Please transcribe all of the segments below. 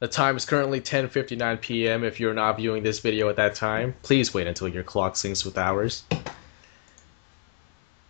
The time is currently 10:59 p.m. If you're not viewing this video at that time, please wait until your clock syncs with ours.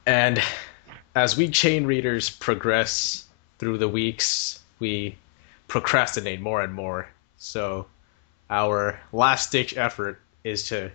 And as we chain readers progress through the weeks, we procrastinate more and more. So our last-ditch effort is to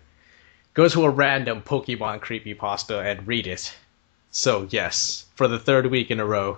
go to a random Pokemon creepypasta and read it. So yes, for the third week in a row,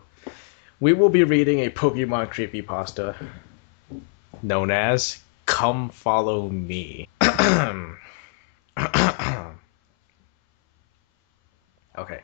we will be reading a Pokemon creepypasta known as Come Follow Me. Okay.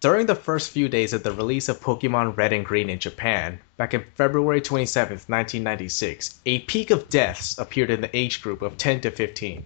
During the first few days of the release of Pokemon Red and Green in Japan, back in February 27th, 1996, a peak of deaths appeared in the age group of 10 to 15.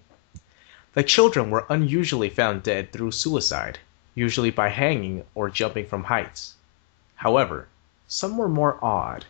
The children were unusually found dead through suicide, usually by hanging or jumping from heights. However, some were more odd.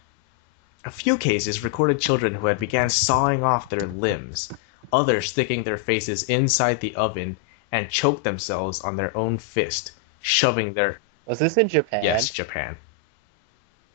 A few cases recorded children who had began sawing off their limbs, others sticking their faces inside the oven and choked themselves on their own fist, shoving their... Was this in Japan? Yes, Japan.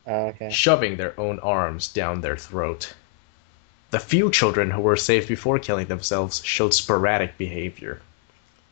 Oh, okay. Shoving their own arms down their throat. The few children who were saved before killing themselves showed sporadic behavior.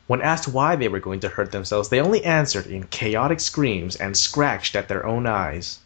When asked why they were going to hurt themselves, they only answered in chaotic screams and scratched at their own eyes.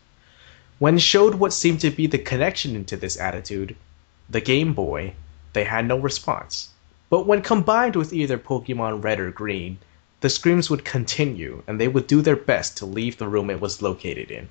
When showed what seemed to be the connection into this attitude, the Game Boy, they had no response. But when combined with either Pokemon Red or Green, the screams would continue and they would do their best to leave the room it was located in.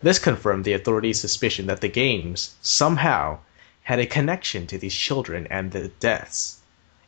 This confirmed the authorities' suspicion that the games, somehow, had a connection to these children and the deaths.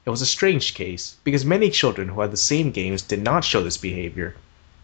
It was a strange case, because many children who had the same games did not show this behavior,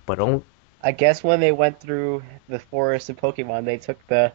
but only... I guess when they went through the forest of Pokemon, they took the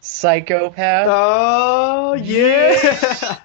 psychopath. Oh, yeah!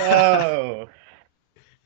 Oh,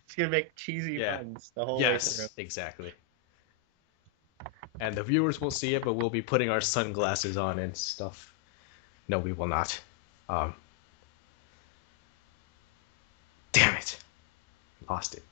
it's gonna make cheesy Yeah. puns the whole way Yes, through. exactly. And the viewers will see it, but we'll be putting our sunglasses on and stuff. No, we will not. Um, damn it. Lost it.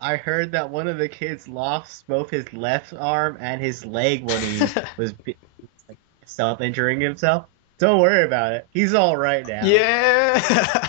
I heard that one of the kids lost both his left arm and his leg when he was like self-injuring himself. Don't worry about it. He's all right now. Yeah!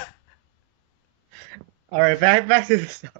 All right, back to the story.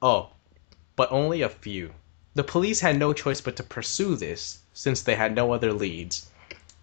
Oh, but only a few. The police had no choice but to pursue this, since they had no other leads.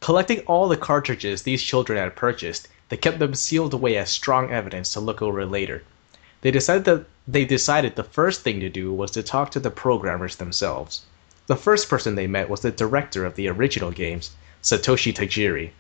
Collecting all the cartridges these children had purchased, they kept them sealed away as strong evidence to look over later. They decided the first thing to do was to talk to the programmers themselves. The first person they met was the director of the original games, Satoshi Tajiri.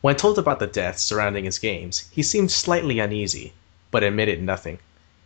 When told about the deaths surrounding his games, he seemed slightly uneasy, but admitted nothing.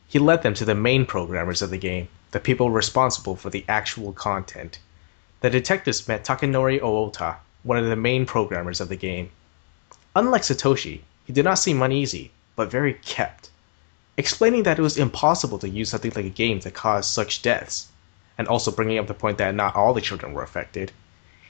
He led them to the main programmers of the game, the people responsible for the actual content. The detectives met Takanori Oota, one of the main programmers of the game. Unlike Satoshi, he did not seem uneasy, but very kept, explaining that it was impossible to use something like a game to cause such deaths, and also bringing up the point that not all the children were affected.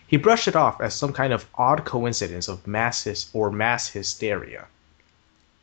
He brushed it off as some kind of odd coincidence of mass hysteria.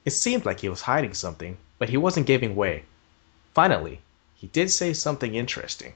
It seemed like he was hiding something, but he wasn't giving way. Finally, he did say something interesting.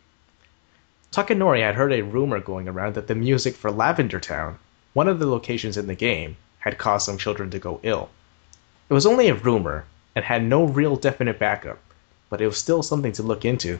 Takanori had heard a rumor going around that the music for Lavender Town, one of the locations in the game, had caused some children to go ill. It was only a rumor, and had no real definite backup, but it was still something to look into.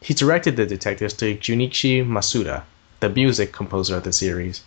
He directed the detectives to Junichi Masuda, the music composer of the series.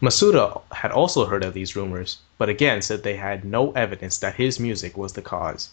Masuda had also heard of these rumors, but again said they had no evidence that his music was the cause.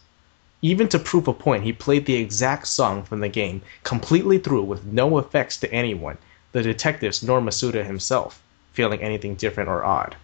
Even to prove a point, he played the exact song from the game completely through with no effects to anyone, the detectives nor Masuda himself, feeling anything different or odd.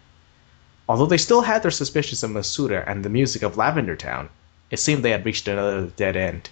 Although they still had their suspicions of Masuda and the music of Lavender Town, it seemed they had reached another dead end.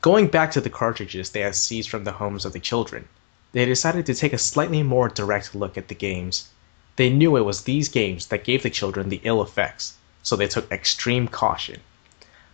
Going back to the cartridges they had seized from the homes of the children, they decided to take a slightly more direct look at the games. They knew it was these games that gave the children the ill effects, so they took extreme caution.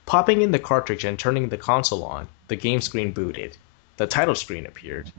Popping in the cartridge and turning the console on, the game screen booted, the title screen appeared,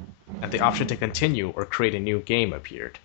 and the option to continue or create a new game appeared.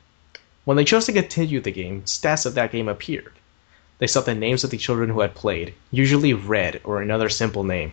When they chose to continue the game, stats of that game appeared. They saw the names of the children who had played, usually Red or another simple name.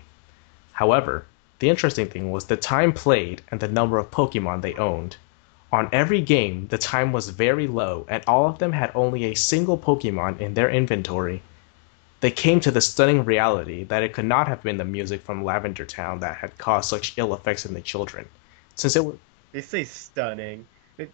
However, the interesting thing was the time played and the number of Pokemon they owned. On every game, the time was very low, and all of them had only a single Pokemon in their inventory. They came to the stunning reality that it could not have been the music from Lavender Town that had caused such ill effects in the children, since it was. They say stunning.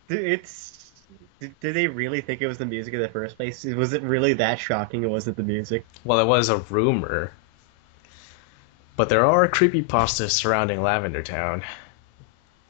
It's. Did they really think it was the music in the first place? Was it really that shocking? It wasn't the music. Well, it was a rumor, but there are creepypastas surrounding Lavender Town,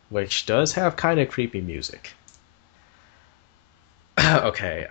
which does have kind of creepy music. Okay,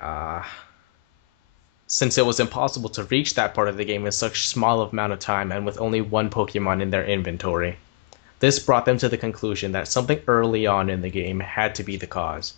since it was impossible to reach that part of the game in such small amount of time and with only one Pokemon in their inventory, this brought them to the conclusion that something early on in the game had to be the cause.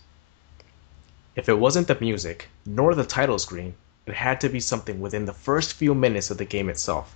If it wasn't the music, nor the title screen, it had to be something within the first few minutes of the game itself.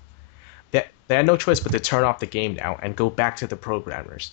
They had no choice but to turn off the game now and go back to the programmers.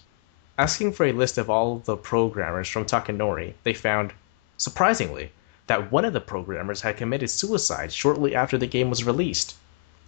Asking for a list of all the programmers from Takanori, they found, surprisingly, that one of the programmers had committed suicide shortly after the game was released.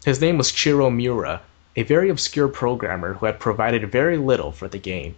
His name was Chiro Miura, a very obscure programmer who had provided very little for the game.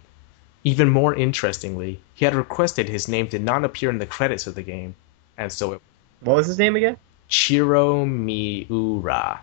Even more interestingly, he had requested his name did not appear in the credits of the game, and so it. What was his name again? Chiro Miura.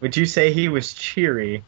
Would you say he was cheery?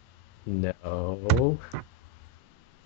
No.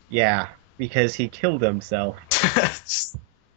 Yeah, because he killed himself.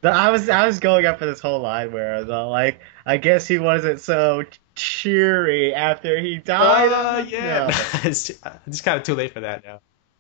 I was going up for this whole line where I was all like, I guess he wasn't so cheery after he died. Yeah. No. It's kind of too late for that now.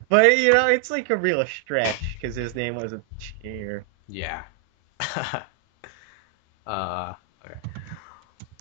But it's like a real stretch because his name wasn't Cheer. Yeah. Okay.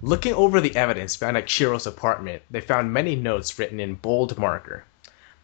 Looking over the evidence found at Chiro's apartment, they found many notes written in bold marker.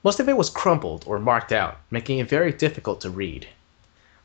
Most of it was crumpled or marked out, making it very difficult to read.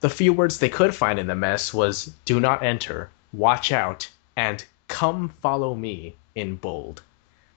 The few words they could find in the mess was "do not enter," "watch out," and "come follow me" in bold.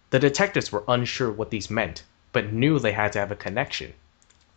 The detectives were unsure what these meant, but knew they had to have a connection.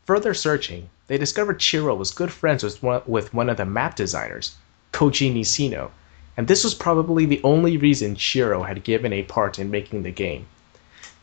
Further searching, they discovered Chiro was good friends with one of the map designers, Koji Nishino, and this was probably the only reason Chiro had given a part in making the game.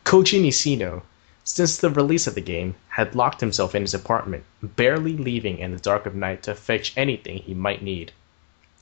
Koji Nishino, since the release of the game, had locked himself in his apartment, barely leaving in the dark of night to fetch anything he might need.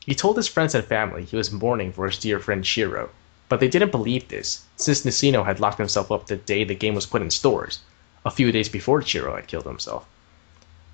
He told his friends and family he was mourning for his dear friend Chiro, but they didn't believe this, since Nishino had locked himself up the day the game was put in stores, a few days before Chiro had killed himself.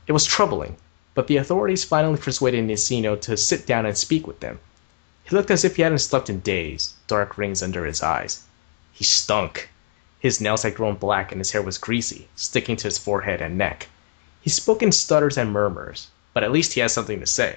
It was troubling, but the authorities finally persuaded Nishino to sit down and speak with them. He looked as if he hadn't slept in days, dark rings under his eyes. He stunk. His nails had grown black and his hair was greasy, sticking to his forehead and neck. He spoke in stutters and murmurs, but at least he had something to say.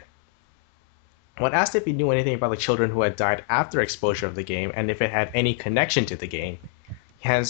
When asked if he knew anything about the children who had died after exposure of the game and if it had any connection to the game,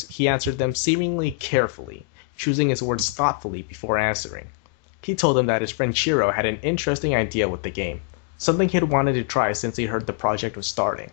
he answered them seemingly carefully, choosing his words thoughtfully before answering. He told them that his friend Chiro had an interesting idea with the game, something he had wanted to try since he heard the project was starting.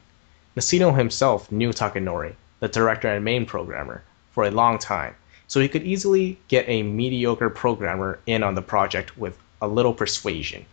Nishino himself knew Takanori, the director and main programmer, for a long time, so he could easily get a mediocre programmer in on the project with a little persuasion.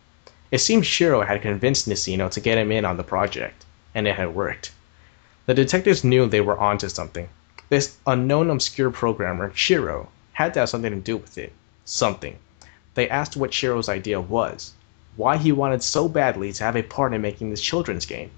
It seemed Chiro had convinced Nishino to get him in on the project, and it had worked. The detectives knew they were onto something. This unknown obscure programmer, Chiro, had to have something to do with it. Something. They asked what Chiro's idea was, why he wanted so badly to have a part in making this children's game.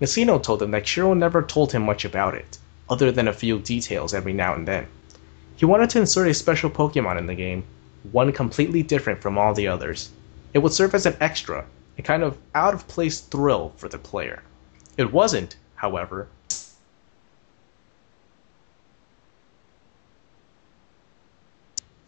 Nishino told them that Chiro never told him much about it, other than a few details every now and then. He wanted to insert a special Pokemon in the game, one completely different from all the others. It would serve as an extra, a kind of out-of-place thrill for the player. It wasn't, however,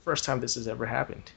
first time this has ever happened.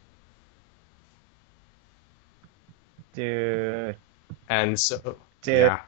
Dude. And so, Dude. yeah.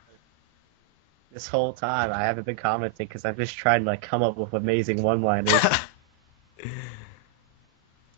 This whole time I haven't been commenting because I'm just trying to come up with amazing one-liners.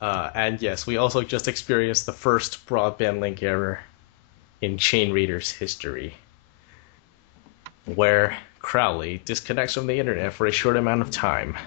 And yes, we also just experienced the first broadband link error in Chain Readerz history, where Crowley disconnects from the internet for a short amount of time.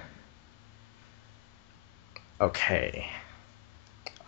Okay.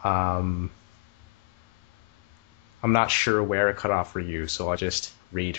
I'm not sure where it cut off for you, so I'll just read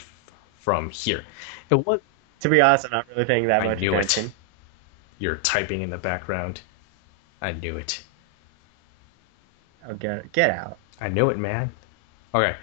from here. It was. To be honest, I'm not really paying that I much knew attention. it. You're typing in the background. I knew it. Oh, get out. I knew it, man. Okay.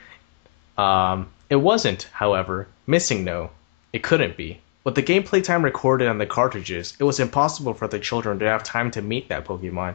It wasn't, however, missing no. It couldn't be. With the gameplay time recorded on the cartridges, it was impossible for the children to have time to meet that Pokemon.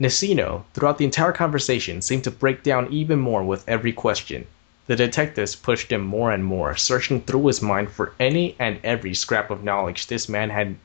Nacino, throughout the entire conversation, seemed to break down even more with every question. The detectives pushed him more and more, searching through his mind for any and every scrap of knowledge this man had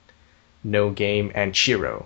no game and Chiro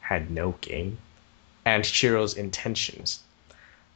had no game and Chiro's intentions.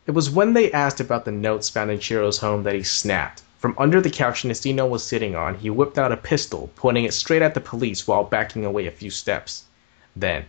It was when they asked about the notes found in Chiro's home that he snapped. From under the couch Nacino was sitting on, he whipped out a pistol, pointing it straight at the police while backing away a few steps. Then,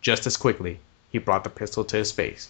just as quickly, he brought the pistol to his face.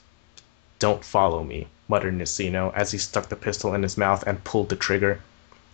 "Don't follow me," muttered Nacino as he stuck the pistol in his mouth and pulled the trigger.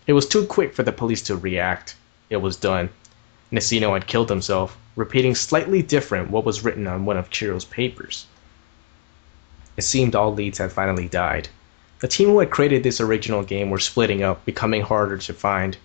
It was too quick for the police to react. It was done. Nacino had killed himself, repeating slightly different what was written on one of Chiro's papers. It seemed all leads had finally died. The team who had created this original game were splitting up, becoming harder to find. It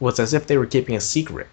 was as if they were keeping a secret.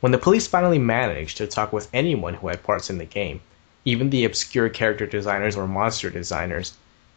When the police finally managed to talk with anyone who had parts in the game, even the obscure character designers or monster designers,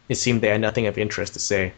it seemed they had nothing of interest to say.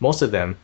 Most of them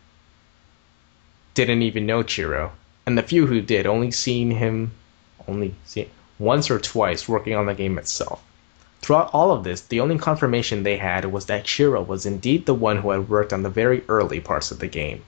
didn't even know Chiro, and the few who did only seen him once or twice working on the game itself. Throughout all of this, the only confirmation they had was that Chiro was indeed the one who had worked on the very early parts of the game.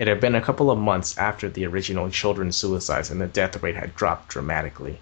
It had been a couple of months after the original children's suicides and the death rate had dropped dramatically.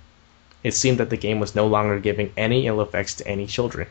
It seemed that the game was no longer giving any ill effects to any children.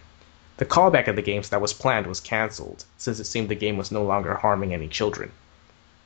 The callback of the games that was planned was cancelled, since it seemed the game was no longer harming any children.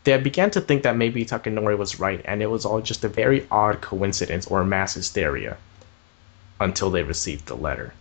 They had begun to think that maybe Takanori was right and it was all just a very odd coincidence or mass hysteria, until they received the letter.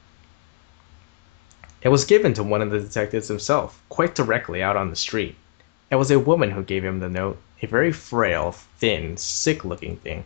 It was given to one of the detectives himself, quite directly out on the street. It was a woman who gave him the note, a very frail, thin, sick-looking thing.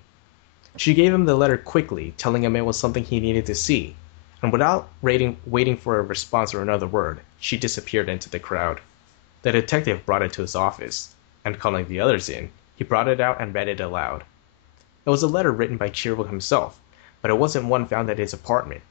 She gave him the letter quickly, telling him it was something he needed to see, and without waiting for a response or another word, she disappeared into the crowd. The detective brought it to his office, and calling the others in, he brought it out and read it aloud. It was a letter written by Chiro himself, but it wasn't one found at his apartment.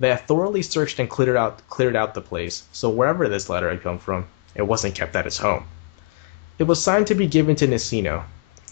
They had thoroughly searched and cleared out the place, so wherever this letter had come from, it wasn't kept at his home. It was signed to be given to Nacino.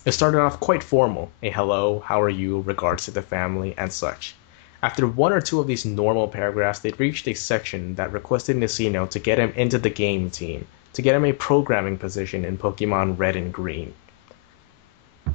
It started off quite formal, a hello, how are you, regards to the family, and such. After one or two of these normal paragraphs, they reached a section that requested Nacino to get him into the game team, to get him a programming position in Pokemon Red and Green.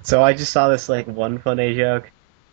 So I just saw this one funny joke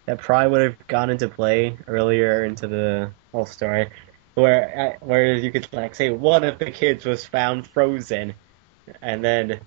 that probably would have gone into play earlier into the whole story, where you could say one of the kids was found frozen, and then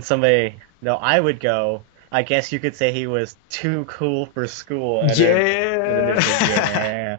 somebody, no, I would go, I guess you could say he was too cool for school. And yeah.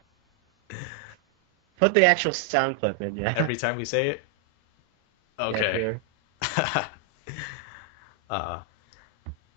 Put the actual sound clip in, yeah. Every time we say it? Okay. Yeah,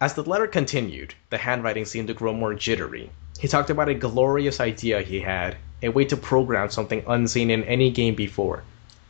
As the letter continued, the handwriting seemed to grow more jittery. He talked about a glorious idea he had, a way to program something unseen in any game before.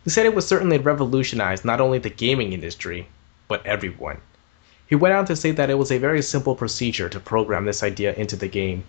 He said it would certainly revolutionize not only the gaming industry, but everyone. He went on to say that it was a very simple procedure to program this idea into the game.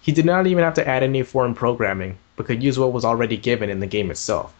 He did not even have to add any foreign programming, but could use what was already given in the game itself.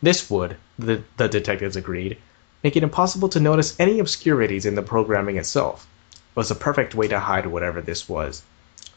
This would, the detectives agreed, make it impossible to notice any obscurities in the programming itself. It was a perfect way to hide whatever this was.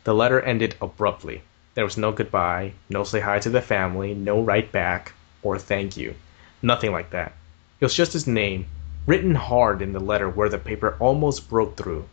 The letter ended abruptly. There was no goodbye, no say hi to the family, no write back, or thank you. Nothing like that. It was just his name, written hard in the letter where the paper almost broke through.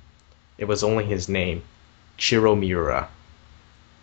It was only his name, Chiro Miura.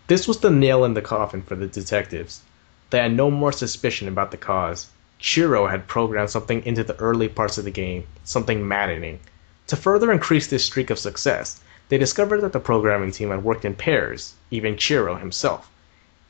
This was the nail in the coffin for the detectives. They had no more suspicion about the cause. Chiro had programmed something into the early parts of the game, something maddening. To further increase this streak of success, they discovered that the programming team had worked in pairs, even Chiro himself.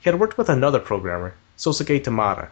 He had worked with another programmer, Sosuke Tamada.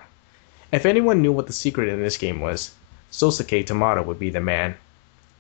If anyone knew what the secret in this game was, Sosuke Tamada would be the man.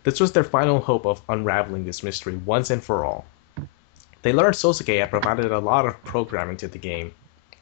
This was their final hope of unraveling this mystery once and for all. They learned Sosuke had provided a lot of programming to the game,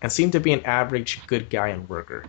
and seemed to be an average good guy and worker.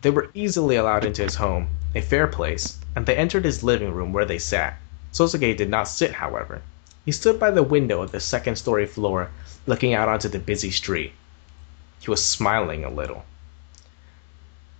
They were easily allowed into his home, a fair place, and they entered his living room where they sat. Sosuke did not sit, however. He stood by the window of the second-story floor, looking out onto the busy street. He was smiling a little.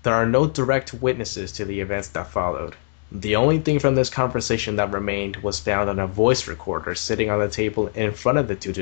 There are no direct witnesses to the events that followed. The only thing from this conversation that remained was found on a voice recorder sitting on the table in front of the two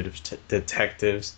detectives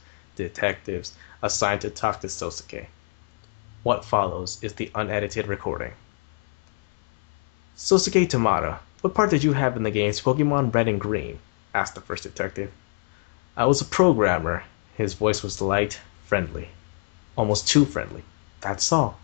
assigned to talk to Sosuke. What follows is the unedited recording. Sosuke Tamada, what part did you have in the games Pokemon Red and Green? Asked the first detective. I was a programmer. His voice was light, friendly. Almost too friendly. That's all.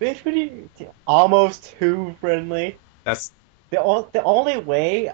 Bitch, would you almost too friendly? That's The only way,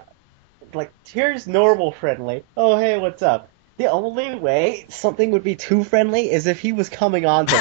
like, here's normal friendly. Oh, hey, what's up? The only way something would be too friendly is if he was coming on to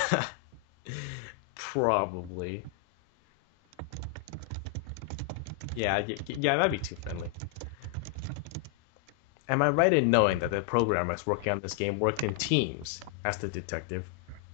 them. Probably. Yeah, that'd be too friendly. Am I right in knowing that the programmers working on this game worked in teams? Asked the detective.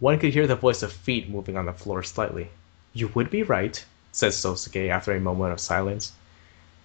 One could hear the voice of feet moving on the floor slightly. You would be right, said Sosuke after a moment of silence.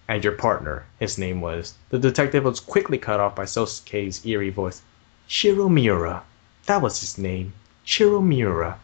And your partner, his name was... The detective was quickly cut off by Sosuke's eerie voice. Shiro Miura. That was his name. Shiro Miura.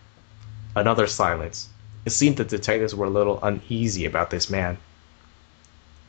Another silence. It seemed the detectives were a little uneasy about this man.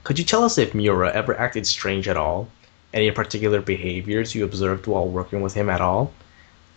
Could you tell us if Miura ever acted strange at all? Any particular behaviors you observed while working with him at all?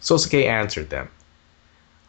Sosuke answered them.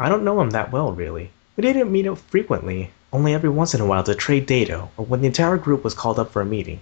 I don't know him that well, really. We didn't meet up frequently, only every once in a while to trade data, or when the entire group was called up for a meeting.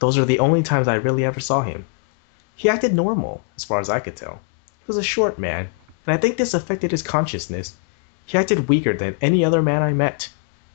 Those are the only times I really ever saw him. He acted normal, as far as I could tell. He was a short man, and I think this affected his consciousness. He acted weaker than any other man I met.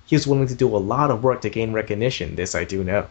He was willing to do a lot of work to gain recognition, this I do know.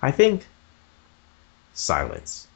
I think... Silence.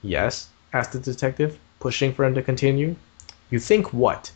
Yes? Asked the detective, pushing for him to continue. You think what?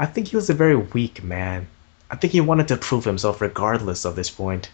I think he was a very weak man. I think he wanted to prove himself regardless of this point.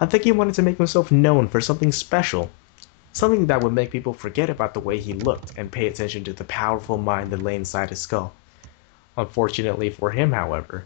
I think he wanted to make himself known for something special. Something that would make people forget about the way he looked and pay attention to the powerful mind that lay inside his skull. Unfortunately for him, however,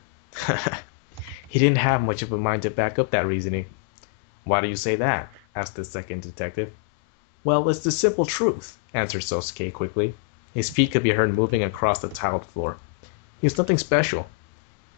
he didn't have much of a mind to back up that reasoning. Why do you say that? Asked the second detective. Well, it's the simple truth, answered Sosuke quickly. His feet could be heard moving across the tiled floor. He was nothing special,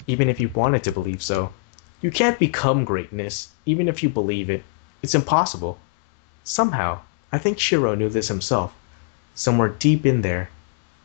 even if you wanted to believe so. You can't become greatness, even if you believe it. It's impossible. Somehow, I think Shiro knew this himself. Somewhere deep in there,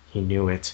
he knew it.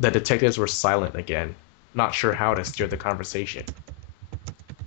The detectives were silent again, not sure how to steer the conversation.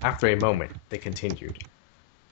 After a moment, they continued.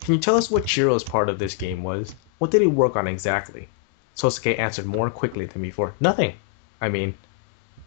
Can you tell us what Shiro's part of this game was? What did he work on exactly? Sosuke answered more quickly than before. Nothing.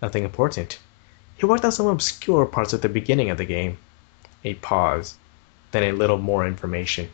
Nothing important. He worked on some obscure parts at the beginning of the game. A pause. Then a little more information.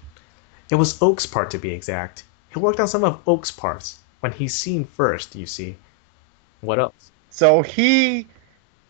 It was Oak's part, to be exact. He worked on some of Oak's parts. When he's seen first, you see. What else? So he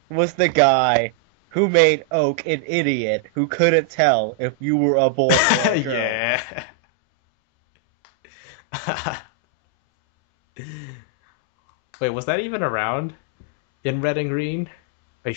was the guy who made Oak an idiot who couldn't tell if you were a boy or a girl. Yeah. Wait, was that even around in Red and Green? A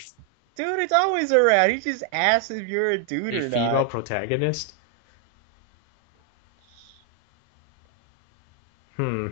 Dude, it's always around. He just asks if you're a dude or female not. protagonist? I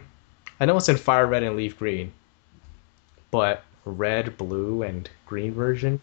know it's in Fire Red and Leaf Green, but red, blue, and green version?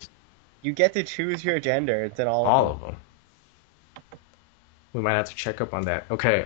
You get to choose your gender. It's in all All of of them. We might have to check up on that. Okay,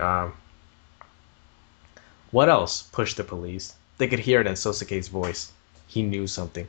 what else? Pushed the police. They could hear it in Sosuke's voice. He knew something.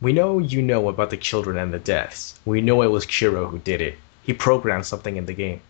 We know you know about the children and the deaths. We know it was Shiro who did it. He programmed something in the game.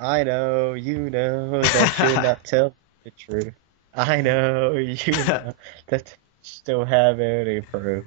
I know, you know, that you're not telling the truth. I know, you know, that you don't have any proof.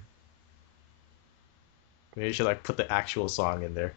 Maybe you should like put the actual song in there.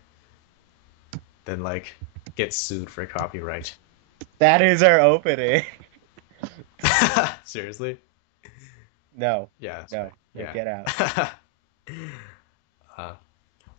Then like get sued for copyright. That is our opening. Seriously? No, Yeah. That's no, right. Yeah. get out.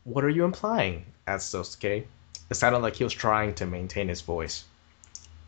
What are you implying? Asked Sosuke. It sounded like he was trying to maintain his voice.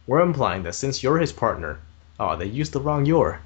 We're implying that since you're his partner... Oh, they used the wrong "you're."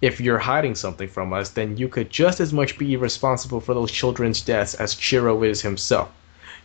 If you're hiding something from us, then you could just as much be responsible for those children's deaths as Shiro is himself.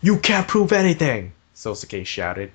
You can't prove anything! Sosuke shouted.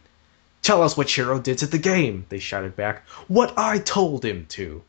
Tell us what Shiro did to the game, they shouted back. What I told him to.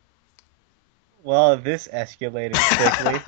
Well, this escalated quickly.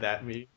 That me.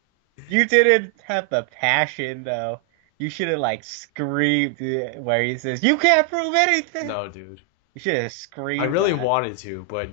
You didn't have the passion, though. You should have, like, screamed where he says, "You can't prove anything!" No, dude. You should have I screamed really that. wanted to, but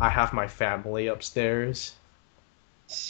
I have my family upstairs,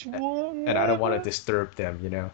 and I don't want to disturb them.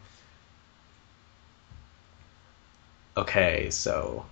Okay, so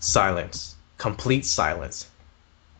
silence. Complete silence.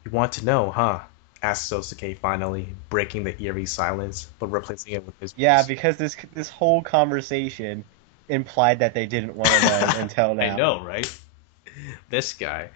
You want to know, huh? Asked Sosuke finally, breaking the eerie silence, but replacing it with his Yeah, voice. because this whole conversation implied that they didn't want to know until I now. know, right? This guy.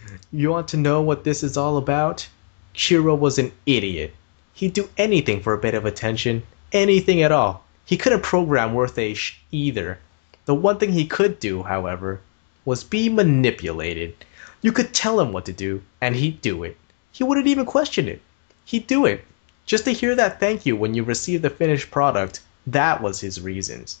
You want to know what this is all about? Chiro was an idiot. He'd do anything for a bit of attention. Anything at all. He couldn't program worth a either. The one thing he could do, however, was be manipulated. You could tell him what to do, and he'd do it. He wouldn't even question it. He'd do it. Just to hear that thank you when you received the finished product, that was his reasons.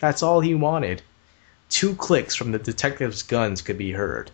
That's all he wanted. 2 clicks from the detective's guns could be heard.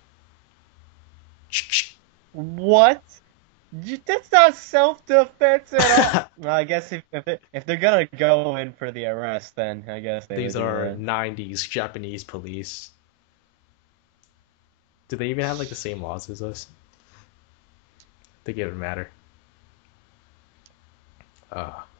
What? That's not self-defense at all. Well, I guess if they're gonna go in for the arrest, then I guess they These would do are that. 90s Japanese police. Do they even have like the same laws as us? I think it would matter.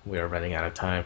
We are running out of time.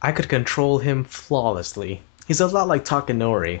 I could control him flawlessly. He's a lot like Takanori.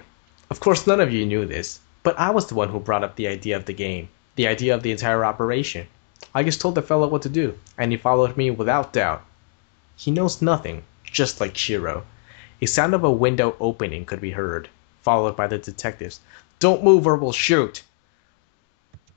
Of course, none of you knew this, but I was the one who brought up the idea of the game, the idea of the entire operation. I just told the fellow what to do, and he followed me without doubt. He knows nothing, just like Shiro. A sound of a window opening could be heard, followed by the detectives. Don't move or we'll shoot!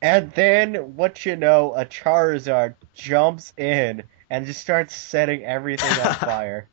And then, what you know, a Charizard jumps in and just starts setting everything on fire.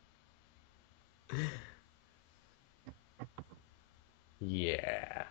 Yeah.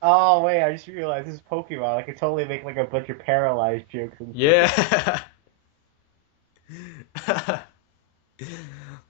Oh wait, I just realized this is Pokemon. I could totally make like a bunch of paralyzed jokes and shit. Yeah.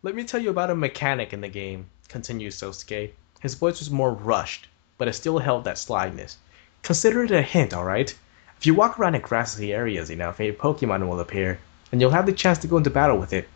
Let me tell you about a mechanic in the game, continues Sosuke. His voice was more rushed, but it still held that slyness. Consider it a hint, alright? If you walk around in grassy areas enough, a Pokemon will appear, and you'll have the chance to go into battle with it.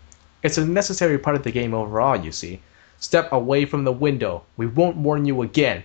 It's a necessary part of the game overall, you see. Step away from the window. We won't warn you again.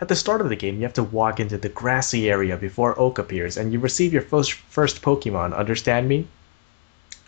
At the start of the game, you have to walk into the grassy area before Oak appears, and you receive your first Pokemon, understand me?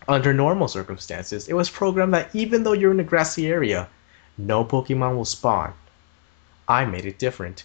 Under normal circumstances, it was programmed that even though you're in a grassy area, no Pokemon will spawn. I made it different.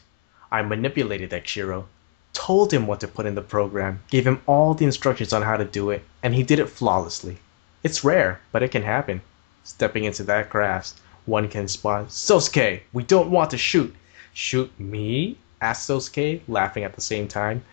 I manipulated that Shiro, told him what to put in the program, gave him all the instructions on how to do it, and he did it flawlessly. It's rare, but it can happen. Stepping into that grass, one can spawn. Sosuke, we don't want to shoot. Shoot me? Asked Sosuke, laughing at the same time.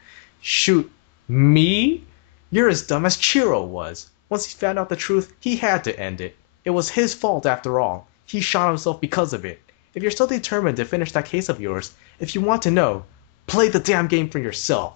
Shoot me? You're as dumb as Chiro was. Once he found out the truth, he had to end it. It was his fault after all. He shot himself because of it. If you're still determined to finish that case of yours, if you want to know, play the damn game for yourself.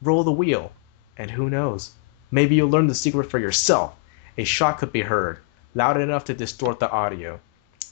Roll the wheel. And who knows? Maybe you'll learn the secret for yourself. A shot could be heard, loud enough to distort the audio.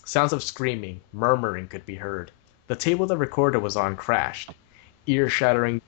Sounds of screaming, murmuring could be heard. The table the recorder was on crashed. Ear-shattering.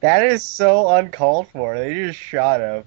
That is so uncalled for. They just shot him.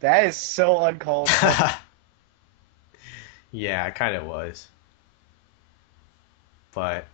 That is so uncalled for. Yeah, it kind of was. But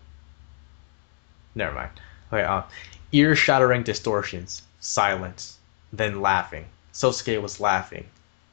never mind. Okay, ear-shattering distortions, silence, then laughing. Sosuke was laughing,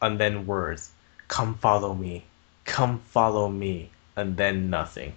and then words. Come follow me. Come follow me. And then nothing.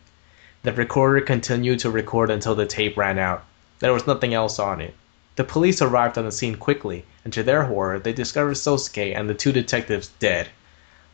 The recorder continued to record until the tape ran out. There was nothing else on it. The police arrived on the scene quickly, and to their horror, they discovered Sosuke and the 2 detectives dead.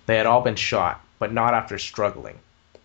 They had all been shot, but not after struggling.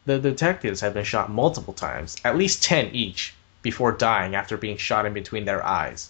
The detectives had been shot multiple times, at least 10 each, before dying after being shot in between their eyes.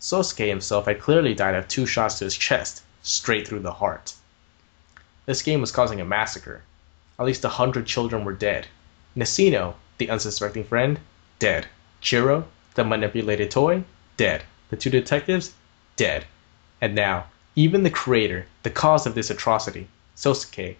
Sosuke himself had clearly died of 2 shots to his chest, straight through the heart. This game was causing a massacre. At least 100 children were dead. Nacino, the unsuspecting friend, dead. Chiro, the manipulated toy, dead. The 2 detectives, dead. And now, even the creator, the cause of this atrocity, Sosuke,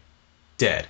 dead.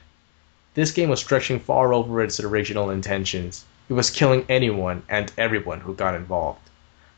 This game was stretching far over its original intentions. It was killing anyone and everyone who got involved.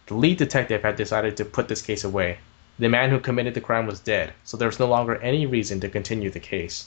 The lead detective had decided to put this case away. The man who committed the crime was dead, so there was no longer any reason to continue the case.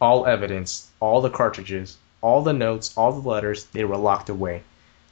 All evidence, all the cartridges, all the notes, all the letters, they were locked away,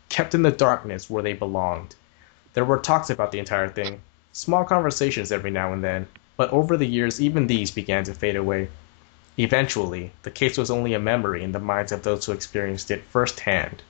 kept in the darkness where they belonged. There were talks about the entire thing, small conversations every now and then, but over the years even these began to fade away. Eventually, the case was only a memory in the minds of those who experienced it firsthand.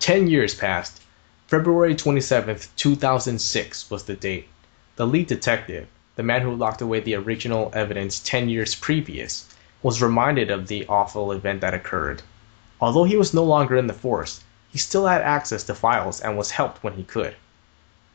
10 years passed. February 27th, 2006 was the date. The lead detective, the man who locked away the original evidence 10 years previous, was reminded of the awful event that occurred. Although he was no longer in the force, he still had access to files and was helped when he could.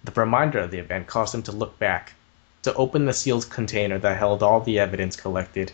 The reminder of the event caused him to look back, to open the sealed container that held all the evidence collected.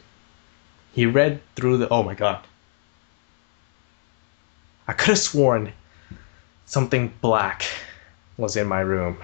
He read through the... Oh my god. I could have sworn something black was in my room.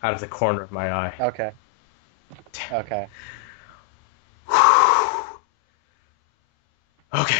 Out of the corner of my eye. Okay. Okay. Okay.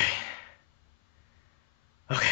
Okay.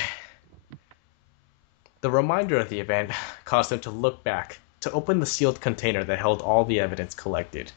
The reminder of the event caused him to look back, to open the sealed container that held all the evidence collected.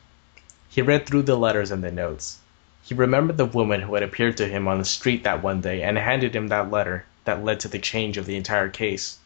He read through the letters and the notes. He remembered the woman who had appeared to him on the street that one day and handed him that letter that led to the change of the entire case.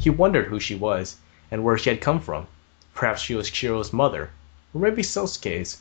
He wondered who she was and where she had come from. Perhaps she was Chiro's mother, or maybe Sosuke's.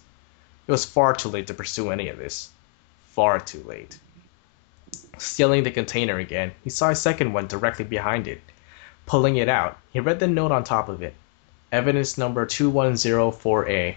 It was far too late to pursue any of this. Far too late. Stealing the container again, he saw a second one directly behind it. Pulling it out, he read the note on top of it. Evidence number 2104A.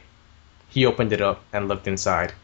He opened it up and looked inside.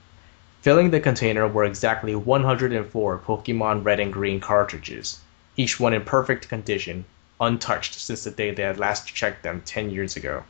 Filling the container were exactly 104 Pokemon Red and Green cartridges, each one in perfect condition, untouched since the day they had last checked them 10 years ago.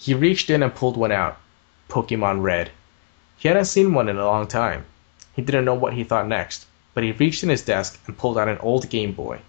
He reached in and pulled one out. Pokemon Red. He hadn't seen one in a long time. He didn't know what he thought next, but he reached in his desk and pulled out an old Game Boy.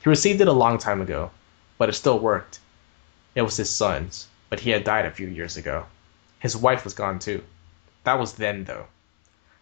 He received it a long time ago, but it still worked. It was his son's, but he had died a few years ago. His wife was gone too. That was then, though.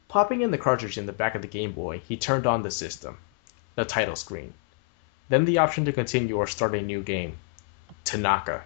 Popping in the cartridge in the back of the Game Boy, he turned on the system. The title screen. Then the option to continue or start a new game. Tanaka.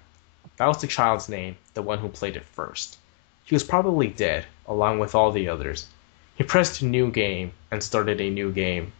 That was the child's name, the one who played it first. He was probably dead, along with all the others. He pressed new game and started a new game.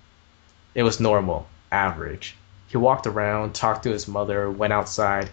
It was normal, average. He walked around, talked to his mother, went outside.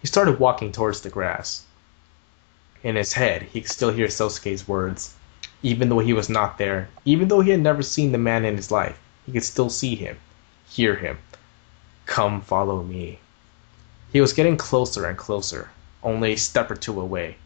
He started walking towards the grass. In his head, he could still hear Sosuke's words. Even though he was not there, even though he had never seen the man in his life, he could still see him, hear him. Come follow me. He was getting closer and closer, only a step or two away.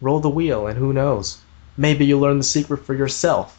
Roll the wheel and who knows, maybe you'll learn the secret for yourself.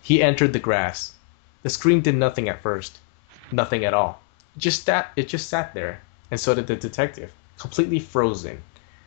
He entered the grass. The screen did nothing at first. Nothing at all. It just sat there, and so did the detective, completely frozen,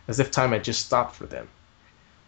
as if time had just stopped for them.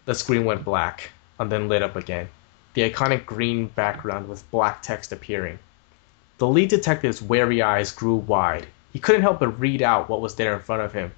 The screen went black, and then lit up again, the iconic green background with black text appearing. The lead detective's wary eyes grew wide. He couldn't help but read out what was there in front of him.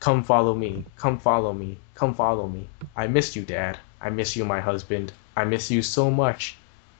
Come follow me, come follow me, come follow me. I miss you, Dad. I miss you, my husband. I miss you so much.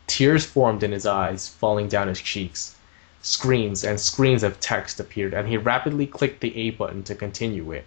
Tears formed in his eyes, falling down his cheeks. Screens and screens of text appeared, and he rapidly clicked the A button to continue it.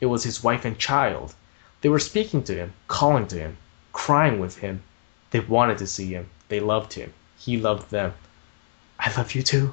It was his wife and child. They were speaking to him, calling to him, crying with him. They wanted to see him. They loved him. He loved them. I love you too,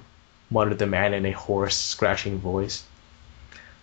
muttered the man in a hoarse, scratching voice.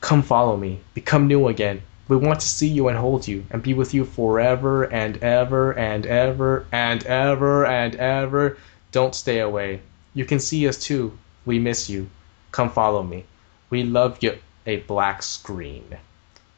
Come follow me. Become new again. We want to see you and hold you, and be with you forever and ever and ever and ever and ever. Don't stay away. You can see us too. We miss you. Come follow me. We love you. A black screen.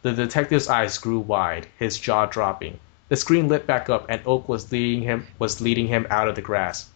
The detective's eyes grew wide, his jaw dropping. The screen lit back up, and Oak was leading him out of the grass.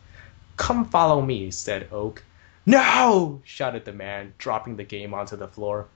Come follow me, said Oak. No! Shouted the man, dropping the game onto the floor.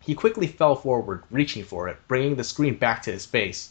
He quickly fell forward, reaching for it, bringing the screen back to his face.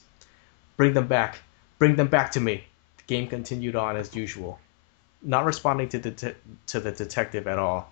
Bring them back. Bring them back to me. The game continued on as usual, not responding to the detective at all.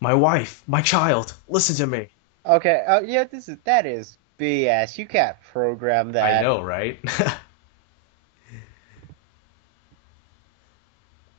My wife, my child, listen to me. Okay. Yeah. That is BS. You can't program I that. know, right?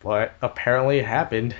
But apparently it happened.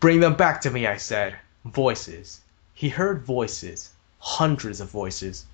Bring them back to me, I said. Voices. He heard voices. Hundreds of voices.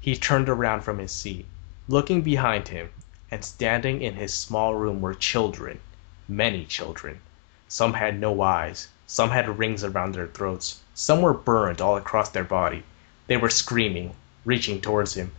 He turned around from his seat, looking behind him, and standing in his small room were children. Many children. Some had no eyes. Some had rings around their throats. Some were burned all across their body. They were screaming, reaching towards him.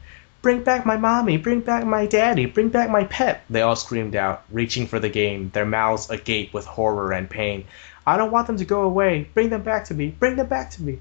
Bring back my mommy! Bring back my daddy! Bring back my pet! They all screamed out, reaching for the game, their mouths agape with horror and pain. I don't want them to go away. Bring them back to me. Bring them back to me.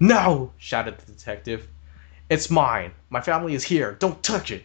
No! Shouted the detective. It's mine. My family is here. Don't touch it.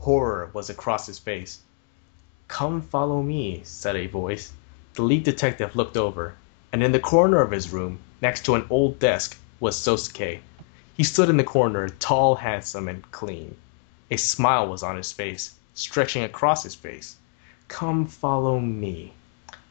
Horror was across his face. Come follow me, said a voice. The lead detective looked over, and in the corner of his room, next to an old desk, was Sosuke. He stood in the corner, tall, handsome, and clean. A smile was on his face, stretching across his face. Come follow me.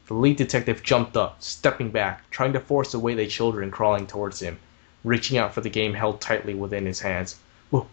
The lead detective jumped up, stepping back, trying to force away the children crawling towards him, reaching out for the game held tightly within his hands.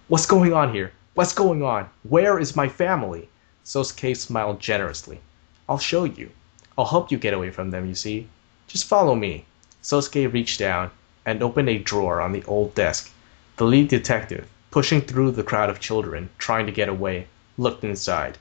What's going on here? What's going on? Where is my family? Sosuke smiled generously. I'll show you. I'll help you get away from them, you see. Just follow me. Sosuke reached down and opened a drawer on the old desk. The lead detective, pushing through the crowd of children, trying to get away, looked inside.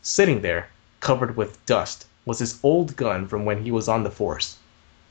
Sitting there, covered with dust, was his old gun from when he was on the force.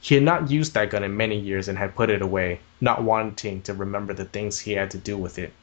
He had not used that gun in many years and had put it away, not wanting to remember the things he had to do with it.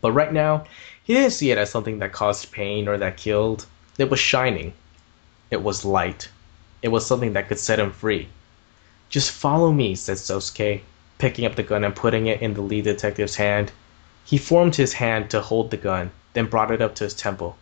But right now, he didn't see it as something that caused pain or that killed. It was shining. It was light. It was something that could set him free. Just follow me, said Sosuke, picking up the gun and putting it in the lead detective's hand. He formed his hand to hold the gun, then brought it up to his temple.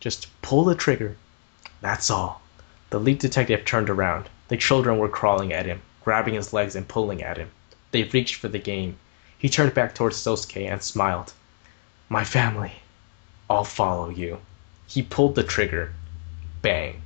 Just pull the trigger. That's all. The lead detective turned around. The children were crawling at him, grabbing his legs and pulling at him. They reached for the game. He turned back towards Sosuke and smiled. My family. I'll follow you. He pulled the trigger. Bang.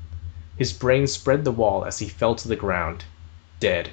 His brain spread the wall as he fell to the ground, dead.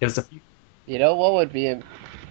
It was a few... You know what would be What?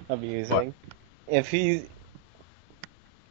amusing? If he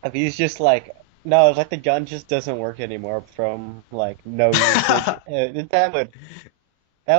if he's just like, no, like the gun just doesn't work anymore from like no usage. That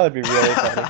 would be really funny.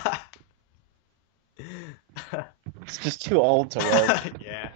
It's just too old to work. Yeah.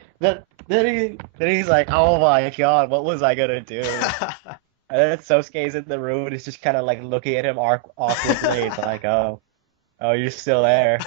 Then he's like, oh my god, what was I gonna do? And then Sosuke's in the room and he's just kind of like looking at him awkwardly. It's like, oh, you're still there.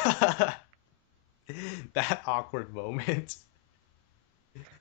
That awkward moment.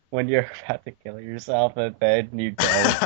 When you're about to kill yourself and then you don't.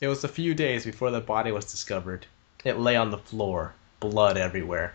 It was a few days before the body was discovered. It lay on the floor, blood everywhere.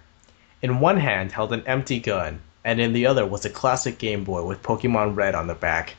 In one hand held an empty gun, and in the other was a classic Game Boy with Pokemon Red on the back.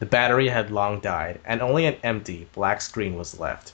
The battery had long died, and only an empty, black screen was left.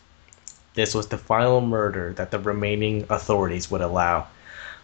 This was the final murder that the remaining authorities would allow.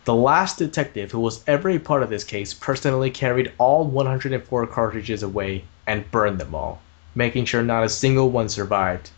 The last detective who was ever a part of this case personally carried all 104 cartridges away and burned them all, making sure not a single one survived.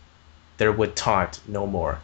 There would taunt no more.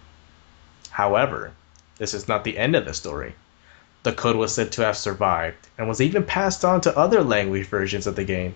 However, this is not the end of the story. The code was said to have survived, and was even passed on to other language versions of the game.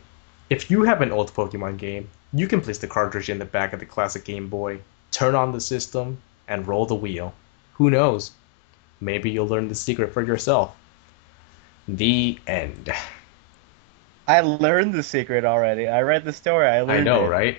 If you have an old Pokemon game, you can place the cartridge in the back of the classic Game Boy, turn on the system, and roll the wheel. Who knows? Maybe you'll learn the secret for yourself. The end. I learned the secret already. I read the story. I I learned know, it. right?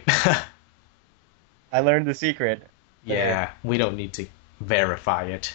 I learned the secret. Yeah, we don't need to verify it.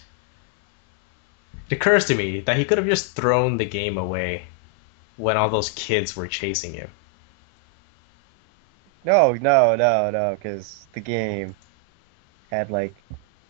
It occurs to me that he could have just thrown the game away when all those kids were chasing him. No, because the game had like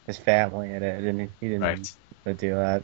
his family in it, and he didn't Right. need to do that.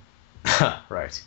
Right.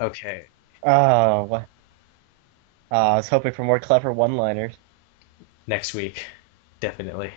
Okay. Oh, what? I was hoping for more clever one-liners. Next week. Definitely.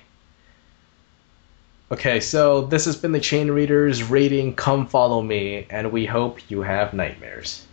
Okay, so this has been the Chain Readers rating Come Follow Me, and we hope you have nightmares.